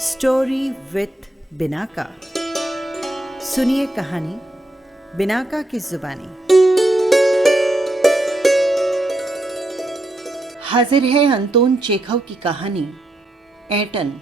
Story with Binaca. सुनिए कहानी Binaca की जुबानी। हाजिर है अंतोन चेखव की कहानी एटन।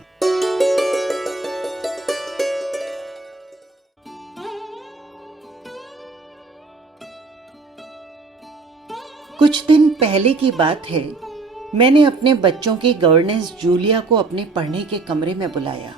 कुछ दिन पहले की बात है। मैंने अपने बच्चों की गवर्नेंस जूलिया को अपने पढ़ने के कमरे में बुलाया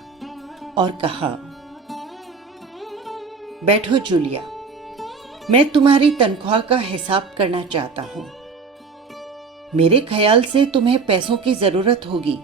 और कहा, बैठो जूलिया, मैं तुम्हारी तनख्वाह का हिसाब करना चाहता हूं। मेरे ख्याल से तुम्हें पैसों की जरूरत होगी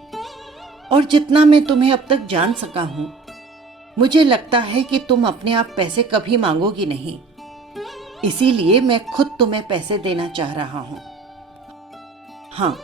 और जितना मैं तुम्हें अब तक जान सका हूं, मुझे लगता है कि तुम अपने आप पैसे कभी मांगोगी नहीं। इसीलिए मैं खुद तुम्हें पैसे देना चाह रहा हूं। हाँ,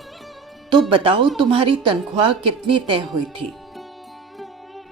तो बताओ तुम्हारी तनख्वाह कितनी तय हुई थी?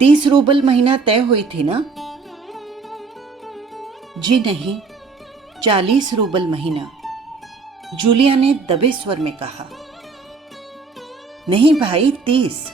30 रूबल महीना तय हुई थी ना? जी नहीं, 40 रूबल महीना, जूलिया ने दबे स्वर में कहा। नहीं भाई, 30।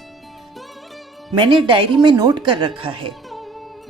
मैंने डायरी में नोट कर रखा है।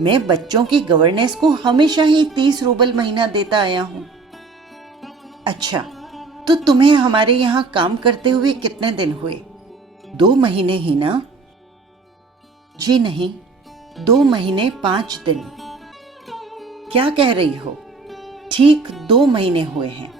मैं बच्चों की गवर्नेंस को हमेशा ही 30 रूबल महीना देता आया हूं। अच्छा, तो तुम्हें हमारे यहां काम करते हुए कितने दिन हुए? 2 महीने ही ना? जी नहीं, 2 महीने 5 दिन। क्या कह रही हो? ठीक 2 महीने हुए हैं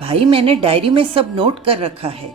भाई, मैंने डायरी में सब नोट कर रखा है।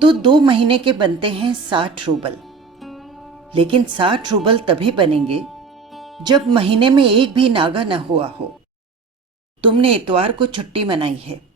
तो 2 महीने के बनते हैं 60 रूबल। लेकिन 60 रूबल तभी बनेंगे जब महीने में एक भी नागा न हुआ हो। तुमने इतवार को छुट्टी मनाई है।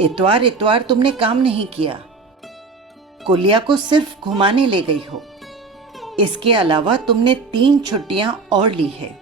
इतवार तुमने काम नहीं किया। कोलिया को सिर्फ घुमाने ले गई हो। इसके अलावा तुमने 3 छुट्टियां और ली है।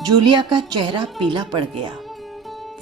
जूलिया का चेहरा पीला पड़ गया।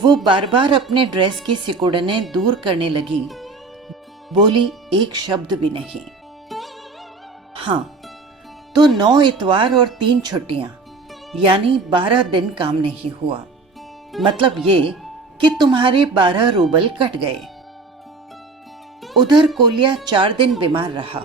वो बार बार अपने ड्रेस की सिकुड़नें दूर करने लगी। बोली एक शब्द भी नहीं। हाँ, तो 9 इतवार और 3 छुट्टियां, यानी 12 दिन काम नहीं हुआ। मतलब ये कि तुम्हारे 12 रूबल कट गए। उधर कोलिया 4 दिन बीमार रहा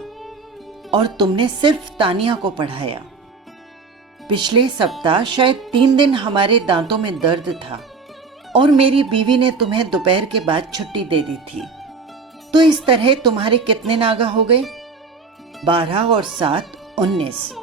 और तुमने सिर्फ तानिया को पढ़ाया। पिछले सप्ताह शायद 3 दिन हमारे दांतों में दर्द था और मेरी बीवी ने तुम्हें दोपहर के बाद छुट्टी दे दी थी। तो इस तरह तुम्हारे कितने नागा हो गए? 12 और 7 19।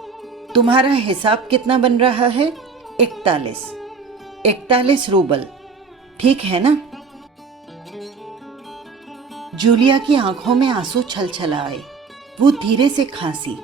तुम्हारा हिसाब कितना बन रहा है? 41 रूबल, ठीक है ना? जूलिया की आंखों में आंसू छलछल आए। वो धीरे से खांसी,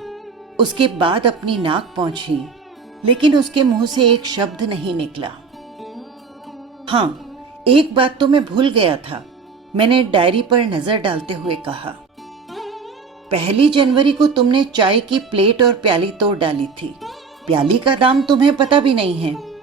उसके बाद अपनी नाक पहुंची, लेकिन उसके मुंह से एक शब्द नहीं निकला। हाँ, एक बात तो मैं भूल गया था, मैंने डायरी पर नजर डालते हुए कहा। 1 जनवरी को तुमने चाय की प्लेट और प्याली तोड़ डाली थी। प्याली का दाम तुम्हें पता भी नहीं है।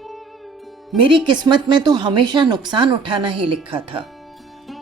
मेरी किस्मत में तो हमेशा नुकसान उठाना ही लिखा था।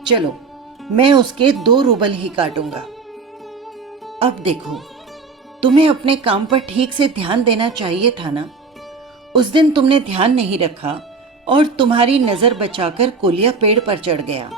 चलो, मैं उसके 2 रूबल ही काटूंगा। अब देखो, तुम्हें अपने काम पर ठीक से ध्यान देना चाहिए था ना? उस दिन तुमने ध्यान नहीं रखा और तुम्हारी नजर बचाकर कोलिया पेड़ पर चढ़ गया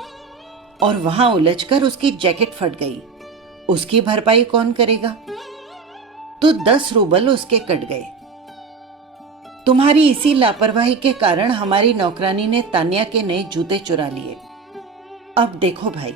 और वहां उलझकर उसकी जैकेट फट गई। उसकी भरपाई कौन करेगा? तो 10 रूबल उसके कट गए। तुम्हारी इसी लापरवाही के कारण हमारी नौकरानी ने तानिया के नए जूते चुरा लिए। अब देखो भाई,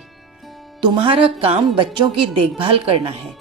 तुम्हारा काम बच्चों की देखभाल करना है।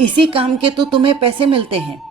इसी काम के तो तुम्हें पैसे मिलते हैं।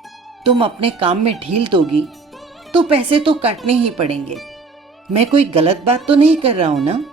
तुम अपने काम में ढील दोगी तो पैसे तो काटने ही पड़ेंगे। मैं कोई गलत बात तो नहीं कर रहा हूं ना?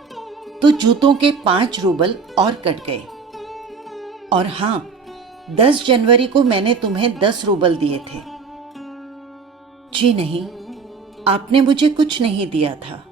तो जूतों के 5 रूबल और कट गए। और हां, 10 जनवरी को मैंने तुम्हें 10 रूबल दिए थे। जी नहीं, आपने मुझे कुछ नहीं दिया था,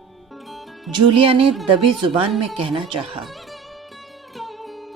जूलिया ने दबी जुबान में कहना चाहा।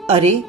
अरे,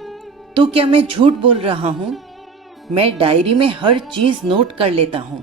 तो क्या मैं झूठ बोल रहा हूं? मैं डायरी में हर चीज नोट कर लेता हूं।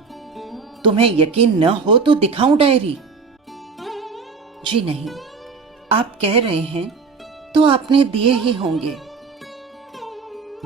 तुम्हें यकीन न हो तो दिखाऊं डायरी? जी नहीं, आप कह रहे हैं तो आपने दिए ही होंगे।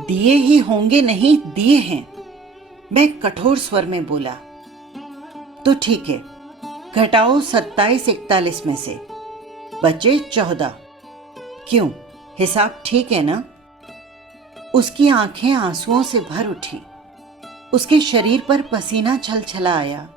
दिए ही होंगे नहीं, दिए हैं, मैं कठोर स्वर में बोला। तो ठीक है, घटाओ 27 41 में से, बचे 14। क्यों, हिसाब ठीक है ना? उसकी आंखें आंसुओं से भर उठी। उसके शरीर पर पसीना छलछला आया।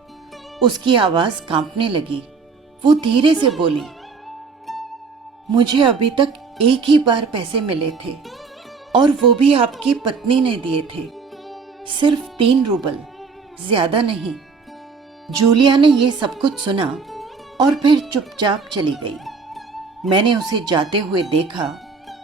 उसकी आवाज कांपने लगी। वो धीरे से बोली, मुझे अभी तक एक ही बार पैसे मिले थे और वो भी आपकी पत्नी ने दिए थे, सिर्फ 3 रूबल, ज्यादा नहीं। जूलिया ने ये सब कुछ सुना और फिर चुपचाप चली गई। मैंने उसे जाते हुए देखा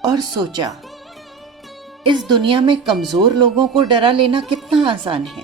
और सोचा, इस दुनिया में कमजोर लोगों को डरा लेना कितना आसान है।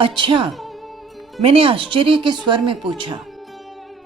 अच्छा, मैंने आश्चर्य के स्वर में पूछा,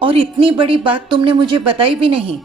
और इतनी बड़ी बात तुमने मुझे बताई भी नहीं,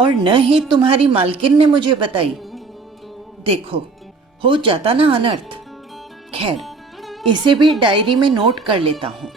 और न ही तुम्हारी मालकिन ने मुझे बताई। देखो, हो जाता ना अनर्थ। खैर, इसे भी डायरी में नोट कर लेता हूं।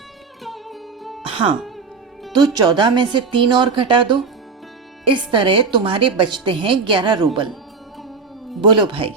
हाँ, तो 14 में से 3 और घटा दो। इस तरह तुम्हारे बचते हैं 11 रूबल। बोलो भाई,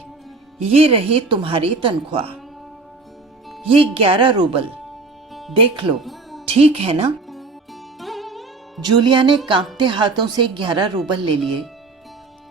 ये रही तुम्हारी तनख्वाह। ये 11 रूबल, देख लो, ठीक है ना? जूलिया ने कांपते हाथों से 11 रूबल ले लिए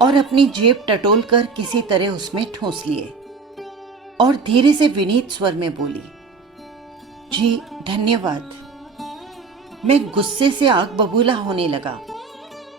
और अपनी जेब टटोल कर किसी तरह उसमें ठूंस लिए और धीरे से विनीत स्वर में बोली, जी धन्यवाद। मैं गुस्से से आग बबूला होने लगा।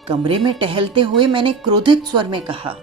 कमरे में टहलते हुए मैंने क्रोधित स्वर में कहा,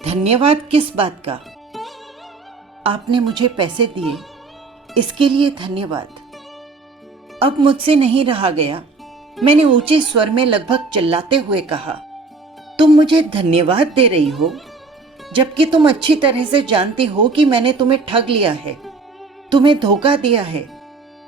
धन्यवाद किस बात का? आपने मुझे पैसे दिए, इसके लिए धन्यवाद। अब मुझसे नहीं रहा गया। मैंने ऊंचे स्वर में लगभग चिल्लाते हुए कहा, तुम मुझे धन्यवाद दे रही हो, जबकि तुम अच्छी तरह से जानती हो कि मैंने तुम्हें ठग लिया है, तुम्हें धोखा दिया है,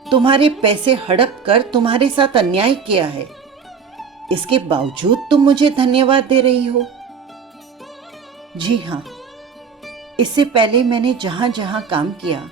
तुम्हारे पैसे हड़प कर तुम्हारे साथ अन्याय किया है। इसके बावजूद तुम मुझे धन्यवाद दे रही हो? जी हाँ, इससे पहले मैंने जहां जहां काम किया,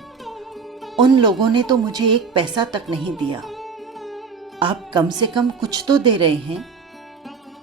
उन लोगों ने तो मुझे 1 पैसा तक नहीं दिया। आप कम से कम कुछ तो दे रहे हैं।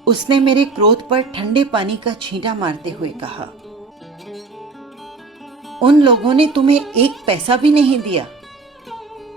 उसने मेरे क्रोध पर ठंडे पानी का छींटा मारते हुए कहा, उन लोगों ने तुम्हें 1 पैसा भी नहीं दिया?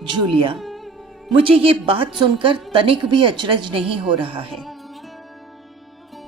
जूलिया, मुझे ये बात सुनकर तनिक भी अचरज नहीं हो रहा है।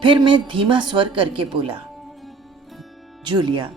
फिर मैं धीमा स्वर करके बोला, जूलिया,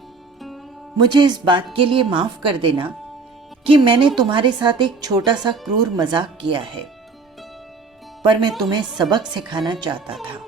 मुझे इस बात के लिए माफ कर देना कि मैंने तुम्हारे साथ एक छोटा सा क्रूर मजाक किया है, पर मैं तुम्हें सबक सिखाना चाहता था।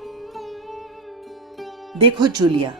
देखो जूलिया,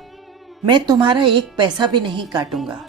मैं तुम्हारा 1 पैसा भी नहीं काटूंगा।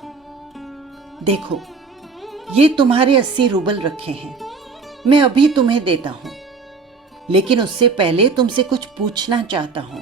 देखो, ये तुम्हारे 80 रूबल रखे हैं, मैं अभी तुम्हें देता हूं, लेकिन उससे पहले तुमसे कुछ पूछना चाहता हूं।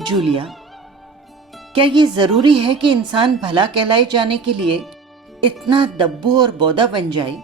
जूलिया, क्या ये जरूरी है कि इंसान भला कहलाए जाने के लिए इतना दब्बू और बौदा बन जाए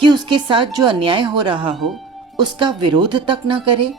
कि उसके साथ जो अन्याय हो रहा हो उसका विरोध तक न करे,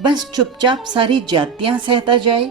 बस चुपचाप सारी जातियां सहता जाए?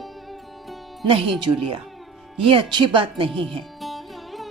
नहीं जूलिया, ये अच्छी बात नहीं है।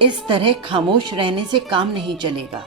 इस तरह खामोश रहने से काम नहीं चलेगा।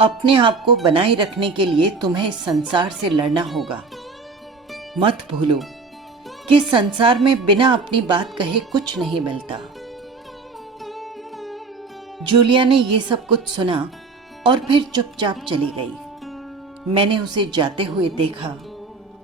अपने आप को बनाए रखने के लिए तुम्हें इस संसार से लड़ना होगा। मत भूलो कि संसार में बिना अपनी बात कहे कुछ नहीं मिलता। जूलिया ने ये सब कुछ सुना और फिर चुपचाप चली गई। मैंने उसे जाते हुए देखा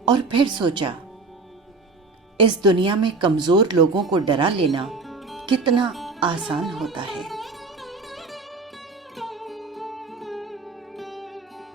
और फिर सोचा, इस दुनिया में कमजोर लोगों को डरा लेना कितना आसान होता है।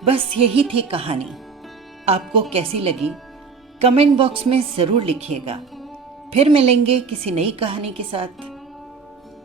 बस यही थी कहानी। आपको कैसी लगी कमेंट बॉक्स में जरूर लिखिएगा। फिर मिलेंगे किसी नई कहानी के साथ।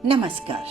नमस्कार।